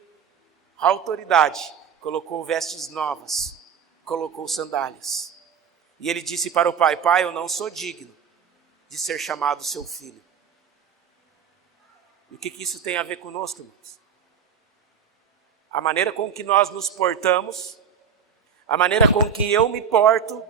a autoridade. Colocou vestes novas, colocou sandálias. E ele disse para o pai: pai, eu não sou digno de ser chamado seu filho. E o que isso tem a ver conosco, irmãos? A maneira com que nós nos portamos, A maneira com que eu me porto,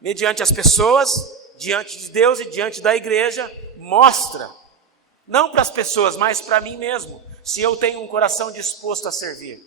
mediante as pessoas, diante de Deus e diante da igreja, mostra, não para as pessoas, mas para mim mesmo, se eu tenho um coração disposto a servir.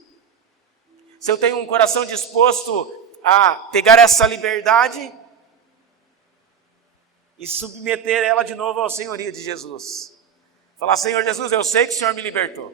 Se eu tenho um coração disposto a pegar essa liberdade e submeter ela de novo ao senhorio de Jesus. Falar: Senhor Jesus, eu sei que o Senhor me libertou.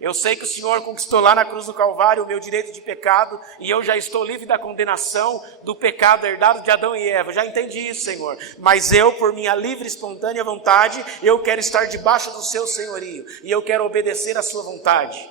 Eu sei que o Senhor conquistou lá na cruz do Calvário o meu direito de pecado e eu já estou livre da condenação do pecado herdado de Adão e Eva. Já entendi isso, Senhor. Mas eu, por minha livre e espontânea vontade, eu quero estar debaixo do seu senhorio e eu quero obedecer à sua vontade.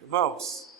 Irmãos,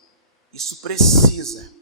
isso precisa,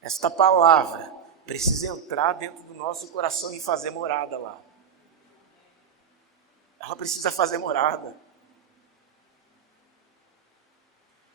esta palavra precisa entrar dentro do nosso coração e fazer morada lá. Ela precisa fazer morada.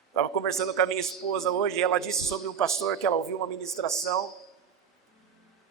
Estava conversando com a minha esposa hoje e ela disse sobre um pastor que ela ouviu uma ministração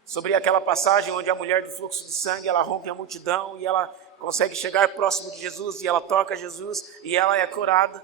sobre aquela passagem onde a mulher do fluxo de sangue, ela rompe a multidão e ela consegue chegar próximo de Jesus e ela toca Jesus e ela é curada.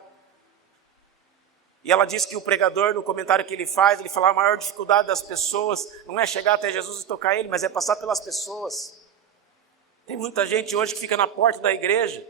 E ela diz que o pregador, no comentário que ele faz, ele fala: a maior dificuldade das pessoas não é chegar até Jesus e tocar ele, mas é passar pelas pessoas. Tem muita gente hoje que fica na porta da igreja,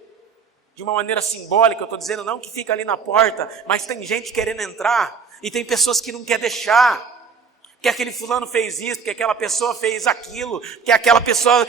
de uma maneira simbólica, eu estou dizendo não que fica ali na porta, mas tem gente querendo entrar, e tem pessoas que não querem deixar, que aquele fulano fez isso, que aquela pessoa fez aquilo, que aquela pessoa...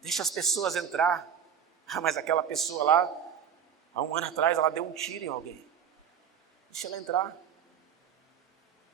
Deixa as pessoas entrar. Mas aquela pessoa lá, há um ano atrás, ela deu um tiro em alguém. Deixa ela entrar.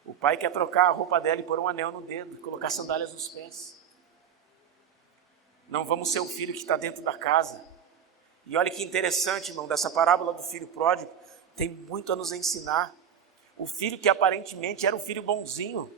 O pai quer trocar a roupa dela e pôr um anel no dedo, colocar sandálias nos pés. Não vamos ser o filho que está dentro da casa. E olha que interessante, irmão, dessa parábola do filho pródigo, tem muito a nos ensinar. O filho que aparentemente era o filho bonzinho,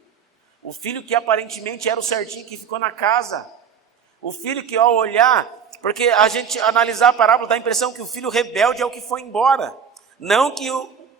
o filho que aparentemente era o certinho que ficou na casa, o filho que ao olhar, porque a gente analisar a parábola dá a impressão que o filho rebelde é o que foi embora, não que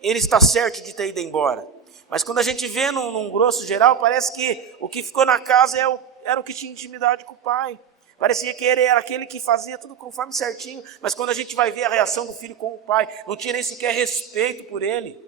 ele está certo de ter ido embora. Mas quando a gente vê num grosso geral, parece que o que ficou na casa era o que tinha intimidade com o pai. Parecia que ele era aquele que fazia tudo conforme certinho, mas quando a gente vai ver a reação do filho com o pai, não tinha nem sequer respeito por ele.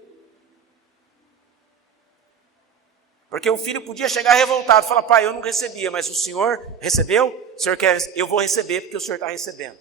Porque o filho podia chegar revoltado e falar: pai, eu não recebia, mas o senhor recebeu? O senhor quer? Eu vou receber porque o senhor está recebendo.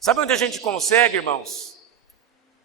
Sabe onde a gente consegue, irmãos,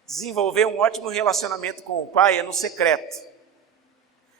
desenvolver um ótimo relacionamento com o pai? É no secreto.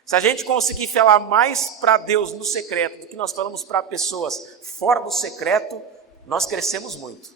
Se a gente conseguir falar mais para Deus no secreto do que nós falamos para pessoas fora do secreto, nós crescemos muito.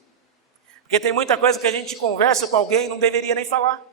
Porque tem muita coisa que a gente conversa com alguém e não deveria nem falar.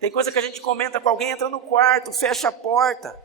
Tem coisa que a gente comenta com alguém, entra no quarto, fecha a porta.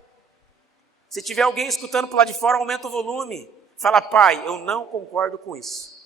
Se tiver alguém escutando por lá de fora, aumenta o volume. Fala: pai, eu não concordo com isso.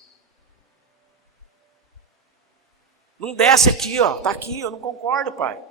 Não desce aqui, ó, tá aqui, eu não concordo, pai.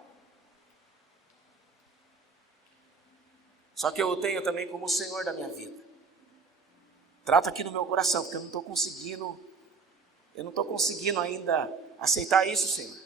Só que eu o tenho também como o Senhor da minha vida. Trata aqui no meu coração, porque eu não estou conseguindo ainda aceitar isso, Senhor.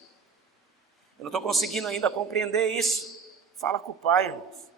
Eu não estou conseguindo ainda compreender isso. Fala com o pai, irmãos.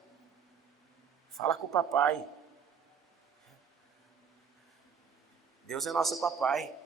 Fala com o papai. Deus é nosso papai.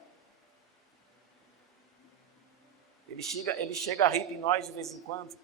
Ele chega a rir em nós de vez em quando.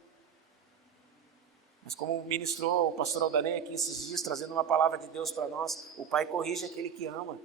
Mas como ministrou o pastor Aldanei aqui esses dias, trazendo uma palavra de Deus para nós, o pai corrige aquele que ama.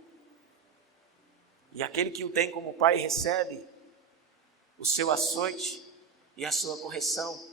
E aquele que o tem como pai recebe o seu açoite e a sua correção.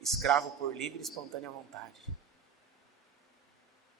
Escravo por livre e espontânea vontade.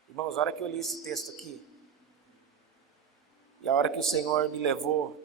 Irmãos, a hora que eu li esse texto aqui, e a hora que o Senhor me levou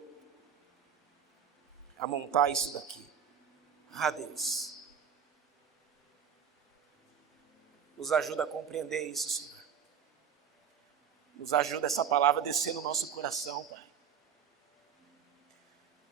a montar isso daqui, Deus, nos ajuda a compreender isso, Senhor. Nos ajuda essa palavra a descer no nosso coração, Pai.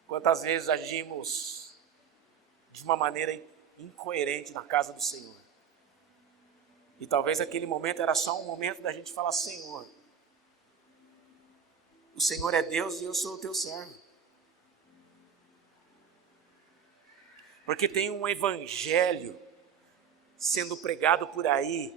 Quantas vezes agimos de uma maneira incoerente na casa do Senhor. E talvez aquele momento era só um momento da gente falar: Senhor, o Senhor é Deus e eu sou o teu servo. Porque tem um evangelho sendo pregado por aí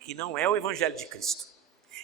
que não é o evangelho de Cristo.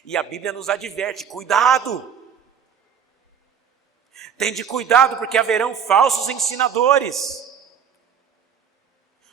E a Bíblia nos adverte: cuidado! Tende cuidado, porque haverão falsos ensinadores.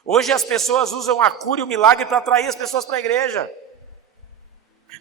Hoje as pessoas usam a cura e o milagre para atrair as pessoas para a igreja.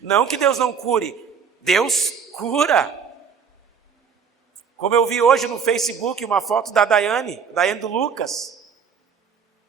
Não que Deus não cure, Deus cura. Como eu vi hoje no Facebook uma foto da Daiane do Lucas.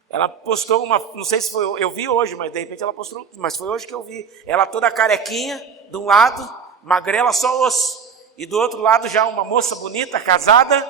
Ela postou uma, não sei se foi, eu vi hoje, mas de repente ela postou, mas foi hoje que eu vi. Ela toda carequinha, de um lado, magrela só osso. E do outro lado já uma moça bonita, casada,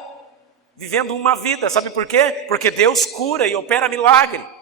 vivendo uma vida. Sabe por quê? Porque Deus cura e opera milagre.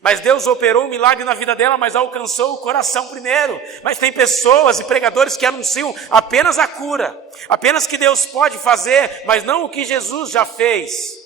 Mas Deus operou um milagre na vida dela, mas alcançou o coração primeiro. Mas tem pessoas e pregadores que anunciam apenas a cura, apenas que Deus pode fazer, mas não o que Jesus já fez.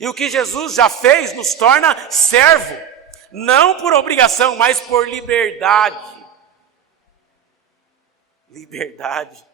E o que Jesus já fez nos torna servo, não por obrigação, mas por liberdade. Liberdade.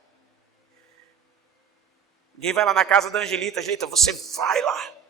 Ninguém vai lá na casa da Angelita: Angelita, você vai lá.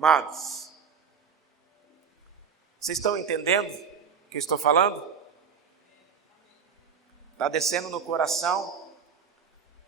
Amados, vocês estão entendendo o que eu estou falando? Está descendo no coração,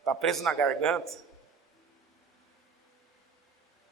está preso na garganta,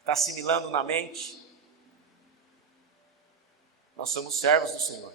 está assimilando na mente. Nós somos servos do Senhor.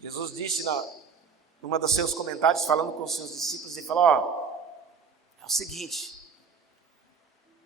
Jesus disse numa dos seus comentários, falando com os seus discípulos, ele falou: é o seguinte,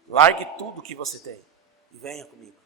largue tudo que você tem e venha comigo.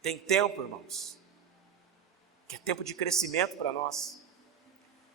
Tem tempo, irmãos, que é tempo de crescimento para nós.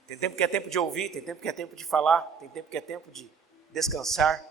Tem tempo que é tempo de ouvir, tem tempo que é tempo de falar, tem tempo que é tempo de descansar.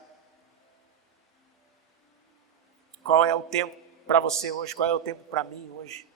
Qual é o tempo para você hoje? Qual é o tempo para mim hoje?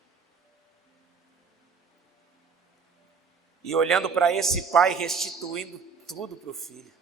E olhando para esse pai restituindo tudo para o filho.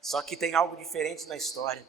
Só que tem algo diferente na história.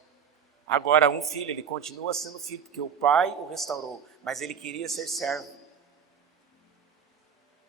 Agora um filho, ele continua sendo filho, porque o pai o restaurou, mas ele queria ser servo.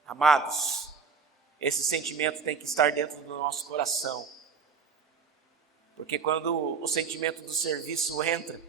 Amados, esse sentimento tem que estar dentro do nosso coração. Porque quando o sentimento do serviço entra,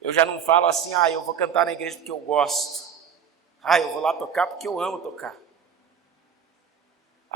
eu já não falo assim: eu vou cantar na igreja porque eu gosto. Eu vou lá tocar porque eu amo tocar.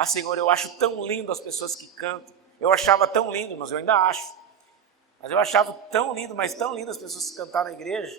Senhor, eu acho tão lindo as pessoas que cantam. Eu achava tão lindo, mas eu ainda acho. Mas eu achava tão lindo, mas tão lindo as pessoas que cantaram na igreja.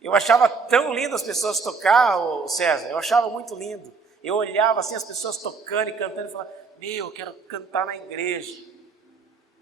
Eu achava tão lindo as pessoas tocar, César. Eu achava muito lindo. Eu olhava assim as pessoas tocando e cantando e falava: eu quero cantar na igreja.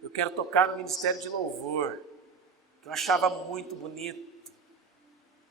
Eu quero tocar no ministério de louvor. Eu achava muito bonito.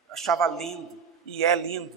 Eu achava lindo. E é lindo.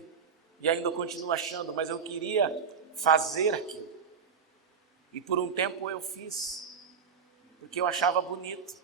E ainda eu continuo achando, mas eu queria fazer aquilo. E por um tempo eu fiz, porque eu achava bonito.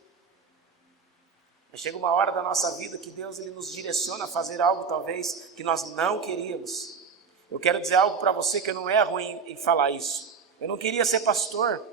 Mas chega uma hora da nossa vida que Deus ele nos direciona a fazer algo talvez que nós não queríamos. Eu quero dizer algo para você que eu não erro em falar isso. Eu não queria ser pastor.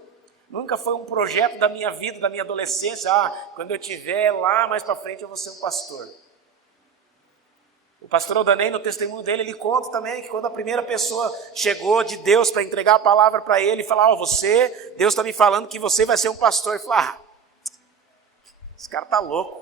Nunca foi um projeto da minha vida, da minha adolescência. Quando eu estiver lá mais para frente eu vou ser um pastor. O pastor Aldanei, no testemunho dele, ele conta também que quando a primeira pessoa chegou de Deus para entregar a palavra para ele e falar: Deus está me falando que você vai ser um pastor. Ele falou: esse cara está louco.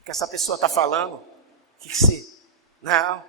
O que essa pessoa está falando? Não.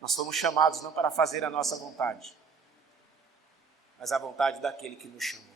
Nós fomos chamados não para fazer a nossa vontade, mas a vontade daquele que nos chamou.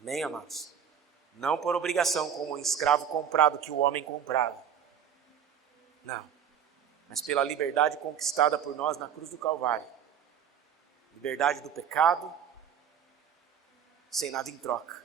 Amém, amados? Não por obrigação, como um escravo comprado que o homem comprava. Não. Mas pela liberdade conquistada por nós na cruz do Calvário. Liberdade do pecado, sem nada em troca.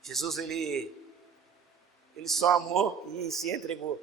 Jesus, ele só amou e se entregou.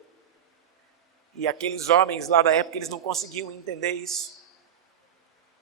E aqueles homens lá da época, eles não conseguiam entender isso.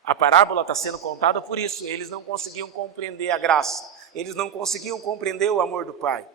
A parábola está sendo contada por isso. Eles não conseguiam compreender a graça. Eles não conseguiam compreender o amor do Pai.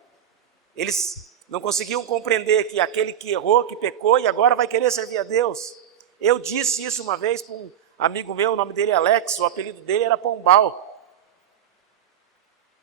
Eles não conseguiam compreender que aquele que errou, que pecou e agora vai querer servir a Deus. Eu disse isso uma vez para um amigo meu, o nome dele é Alex, o apelido dele era Pombal.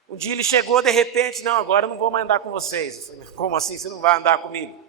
Um dia ele chegou de repente: não, agora eu não vou mais andar com vocês. Eu falei: como assim, você não vai andar comigo?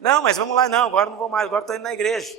Não, mas vamos lá, não, agora eu não vou mais, agora estou indo na igreja.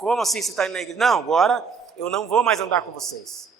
Como assim você está indo na igreja? Não, agora eu não vou mais andar com vocês.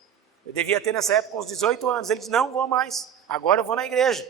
Eu devia ter nessa época uns 18 anos. Ele disse, não vou mais, agora eu vou na igreja.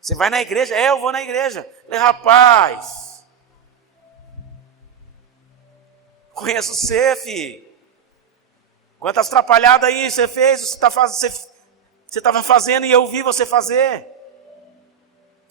Você vai na igreja? É, eu vou na igreja. Eu falei, rapaz, conheço você, filho. Quantas atrapalhadas aí você fez, você estava fazendo e eu vi você fazer.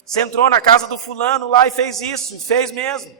Você entrou na casa do fulano lá e fez isso, e fez mesmo.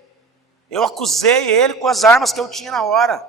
Eu acusei ele com as armas que eu tinha na hora.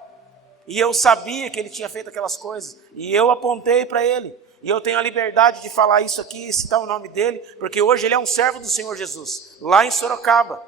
E eu sabia que ele tinha feito aquelas coisas. E eu apontei para ele. E eu tenho a liberdade de falar isso aqui e citar o nome dele, porque hoje ele é um servo do Senhor Jesus, lá em Sorocaba.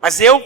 Mas eu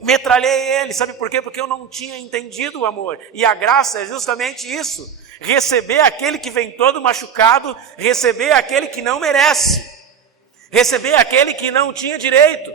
metralhei ele, sabe por quê? Porque eu não tinha entendido o amor. E a graça é justamente isso. Receber aquele que vem todo machucado, receber aquele que não merece. Receber aquele que não tinha direito.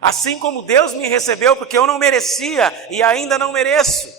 Assim como Deus me recebeu, porque eu não merecia e ainda não mereço.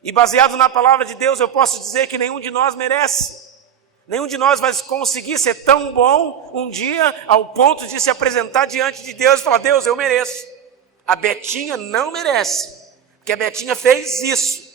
E baseado na palavra de Deus, eu posso dizer que nenhum de nós merece. Nenhum de nós vai conseguir ser tão bom um dia ao ponto de se apresentar diante de Deus e falar, Deus, eu mereço. A Betinha não merece, porque a Betinha fez isso.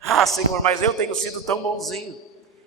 Ah, Senhor, mas eu tenho sido tão bonzinho.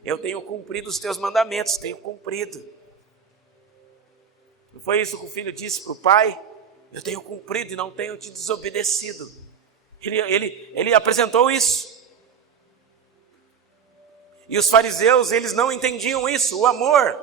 Eu tenho cumprido os teus mandamentos, tenho cumprido. Não foi isso que o filho disse para o pai? Eu tenho cumprido e não tenho te desobedecido. Ele apresentou isso. E os fariseus, eles não entendiam isso, o amor.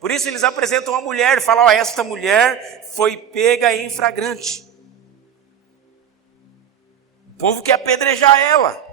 Por isso eles apresentam uma mulher e falam, esta mulher foi pega em flagrante. O povo quer apedrejar ela.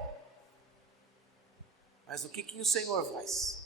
Mas o que o Senhor faz?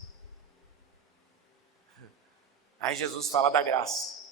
Aí Jesus fala da graça.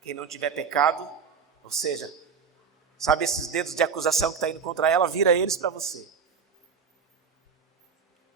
Quem não tiver pecado, ou seja, sabe esses dedos de acusação que está indo contra ela, vira eles para você.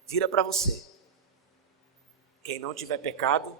Vira para você. Quem não tiver pecado,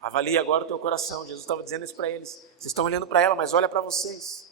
avalie agora o teu coração. Jesus estava dizendo isso para eles. Vocês estão olhando para ela, mas olha para vocês.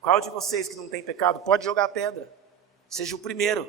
Qual de vocês que não tem pecado pode jogar a pedra? Seja o primeiro.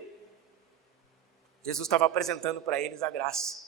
Jesus estava apresentando para eles a graça.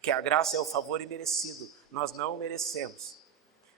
Que a graça é o favor imerecido. Nós não merecemos.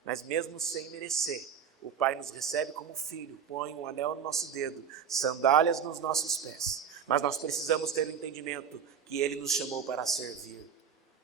Mas mesmo sem merecer, o Pai nos recebe como filho, põe um anel no nosso dedo, sandálias nos nossos pés. Mas nós precisamos ter o entendimento que Ele nos chamou para servir.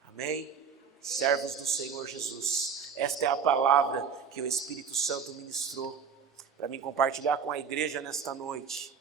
Amém? Servos do Senhor Jesus. Esta é a palavra que o Espírito Santo ministrou para mim compartilhar com a igreja nesta noite.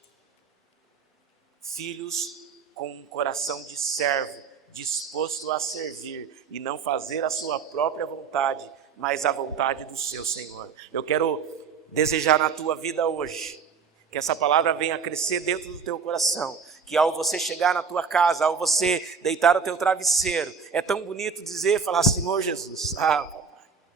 Filhos com um coração de servo, disposto a servir e não fazer a sua própria vontade, mas a vontade do seu Senhor. Eu quero desejar na tua vida hoje, que essa palavra venha crescer dentro do teu coração, que ao você chegar na tua casa, ao você deitar o teu travesseiro, é tão bonito dizer, falar, Senhor Jesus, papai.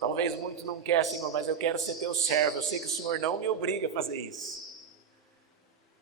Talvez muito não quer, Senhor, mas eu quero ser teu servo, eu sei que o Senhor não me obriga a fazer isso.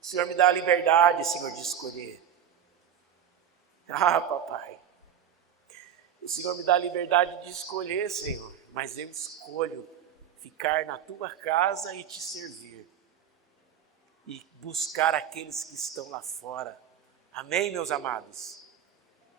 O Senhor me dá a liberdade, Senhor, de escolher. Papai. O Senhor me dá a liberdade de escolher, Senhor, mas eu escolho ficar na tua casa e te servir. E buscar aqueles que estão lá fora. Amém, meus amados?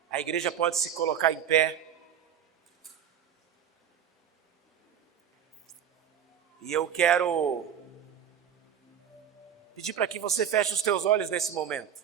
A igreja pode se colocar em pé. E eu quero pedir para que você feche os teus olhos nesse momento.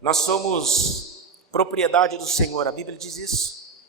Nós somos propriedade do Senhor, a Bíblia diz isso.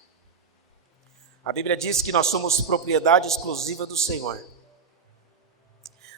A Bíblia diz que nós somos propriedade exclusiva do Senhor.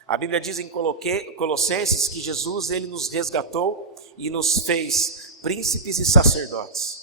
A Bíblia diz em Colossenses que Jesus, Ele nos resgatou e nos fez príncipes e sacerdotes.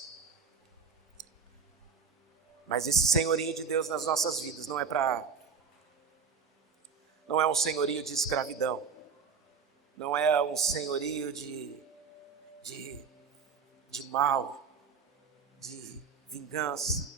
Mas esse senhorio de Deus nas nossas vidas não é um senhorio de escravidão, não é um senhorio de mal, de vingança,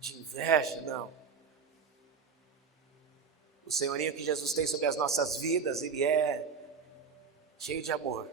de inveja, não. O senhorio que Jesus tem sobre as nossas vidas, Ele é cheio de amor,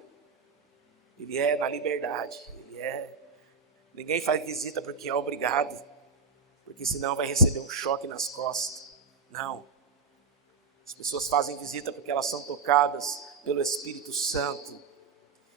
Ele é na liberdade, ninguém faz visita porque é obrigado, porque senão vai receber um choque nas costas. Não. As pessoas fazem visita porque elas são tocadas pelo Espírito Santo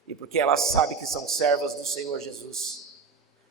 e porque elas sabem que são servas do Senhor Jesus.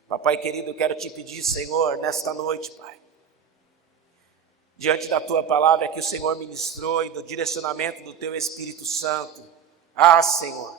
Papai querido, eu quero te pedir, Senhor, nesta noite, Pai, diante da Tua palavra que o Senhor ministrou e do direcionamento do Teu Espírito Santo. Senhor,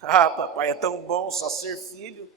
papai, é tão bom só ser filho.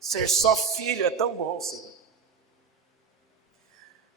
Ser só filho é tão bom, Senhor.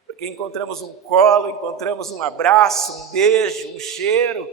Porque encontramos um colo, encontramos um abraço, um beijo, um cheiro.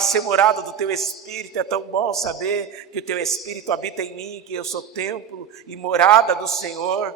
Ser morada do Teu Espírito, é tão bom saber que o Teu Espírito habita em mim, que eu sou templo e morada do Senhor.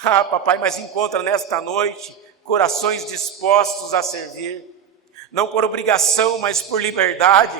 Papai, mas encontra nesta noite corações dispostos a servir, não por obrigação, mas por liberdade.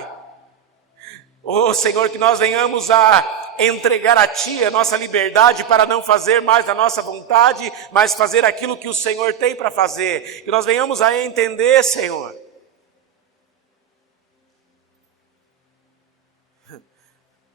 Senhor, que nós venhamos a entregar a Ti a nossa liberdade para não fazer mais da nossa vontade, mas fazer aquilo que o Senhor tem para fazer. Que nós venhamos a entender, Senhor.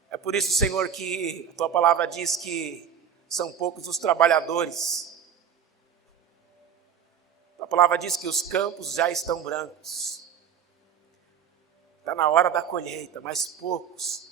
É por isso, Senhor, que a Tua palavra diz que são poucos os trabalhadores. A palavra diz que os campos já estão brancos. Está na hora da colheita, mas poucos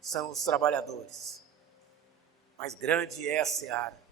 são os trabalhadores. Mas grande é a seara.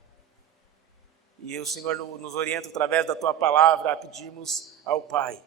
E o Senhor nos orienta através da Tua palavra a pedirmos ao Pai.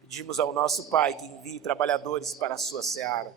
Pedimos ao nosso Pai que envie trabalhadores para a sua seara.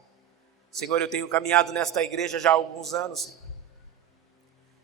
Senhor, eu tenho caminhado nesta igreja já há alguns anos, Senhor.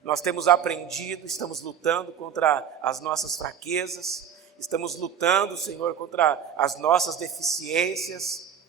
Nós temos aprendido, estamos lutando contra as nossas fraquezas, estamos lutando, Senhor, contra as nossas deficiências,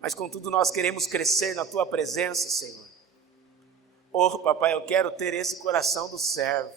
mas contudo nós queremos crescer na Tua presença, Senhor. Papai, eu quero ter esse coração do servo.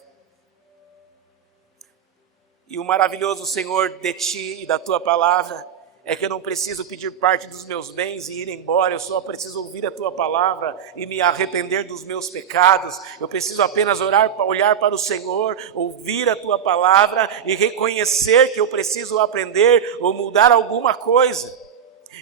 E o maravilhoso, Senhor, de Ti e da Tua palavra é que eu não preciso pedir parte dos meus bens e ir embora, eu só preciso ouvir a Tua palavra e me arrepender dos meus pecados. Eu preciso apenas olhar para o Senhor, ouvir a Tua palavra e reconhecer que eu preciso aprender ou mudar alguma coisa.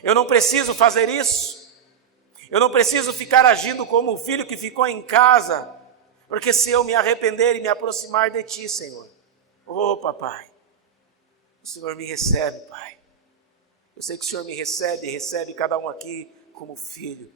Eu não preciso fazer isso. Eu não preciso ficar agindo como o filho que ficou em casa, porque se eu me arrepender e me aproximar de Ti, Senhor, papai, o Senhor me recebe, Pai. Eu sei que o Senhor me recebe e recebe cada um aqui como filho.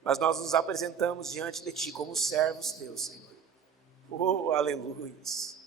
Mas nós nos apresentamos diante de Ti como servos Teus, Senhor. Aleluias.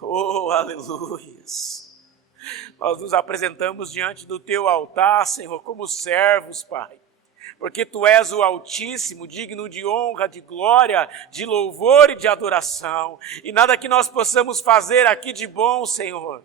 Aleluias. Nós nos apresentamos diante do Teu altar, Senhor, como servos, Pai. Porque Tu és o Altíssimo, digno de honra, de glória, de louvor e de adoração. E nada que nós possamos fazer aqui de bom, Senhor,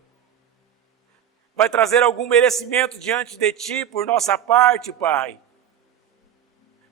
vai trazer algum merecimento diante de Ti por nossa parte, Pai.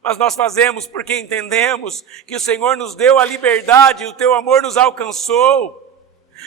Mas nós fazemos porque entendemos que o Senhor nos deu a liberdade, o Teu amor nos alcançou,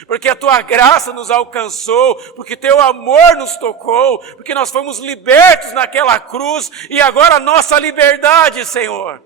porque a Tua graça nos alcançou, porque Teu amor nos tocou, porque nós fomos libertos naquela cruz e agora a nossa liberdade, Senhor.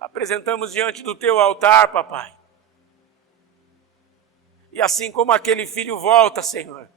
Apresentamos diante do Teu altar, papai. E assim como aquele filho volta, Senhor,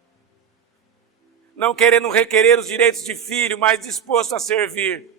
não querendo requerer os direitos de filho, mas disposto a servir.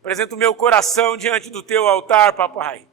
Apresento o meu coração diante do Teu altar, papai.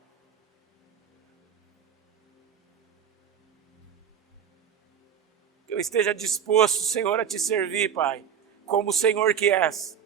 Que eu esteja disposto, Senhor, a Te servir, Pai, como o Senhor que és.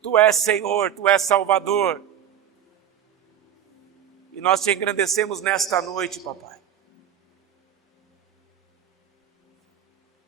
Tu és Senhor, Tu és Salvador. E nós Te engrandecemos nesta noite, papai.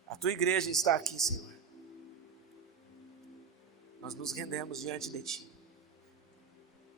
A Tua igreja está aqui, Senhor. Nós nos rendemos diante de Ti.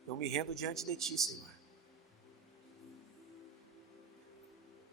Eu me rendo diante de Ti, Senhor.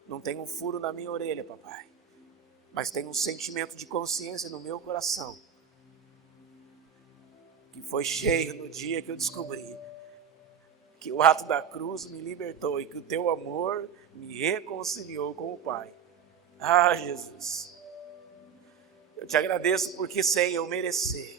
Não tem um furo na minha orelha, papai, mas tem um sentimento de consciência no meu coração, que foi cheio no dia que eu descobri que o ato da cruz me libertou e que o Teu amor me reconciliou com o Pai. Jesus, eu Te agradeço porque sem eu merecer,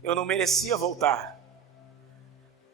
eu não merecia voltar.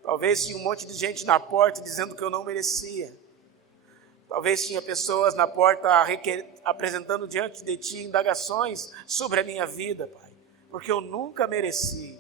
Talvez tinha um monte de gente na porta dizendo que eu não merecia. Talvez tinha pessoas na porta apresentando diante de ti indagações sobre a minha vida, Pai, porque eu nunca mereci.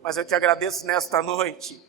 Mas eu te agradeço nesta noite,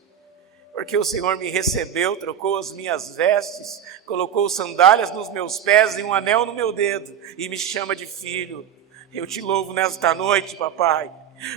porque o Senhor me recebeu, trocou as minhas vestes, colocou sandálias nos meus pés e um anel no meu dedo e me chama de filho. Eu te louvo nesta noite, papai,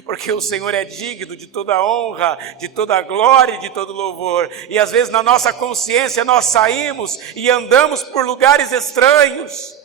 porque o Senhor é digno de toda honra, de toda glória e de todo louvor. E às vezes na nossa consciência nós saímos e andamos por lugares estranhos,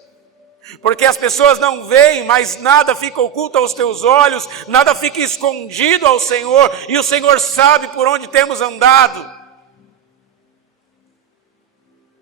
porque as pessoas não veem, mas nada fica oculto aos teus olhos, nada fica escondido ao Senhor, e o Senhor sabe por onde temos andado.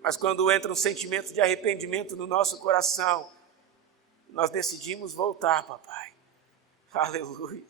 Mas quando entra um sentimento de arrependimento no nosso coração, nós decidimos voltar, papai. Aleluia.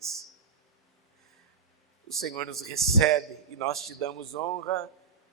O Senhor nos recebe e nós te damos honra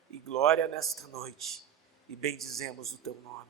e glória nesta noite, e bendizemos o teu nome.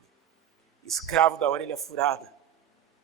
Escravo da orelha furada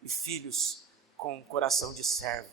e filhos com um coração de servo.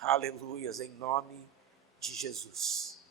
Aleluias, em nome de Jesus.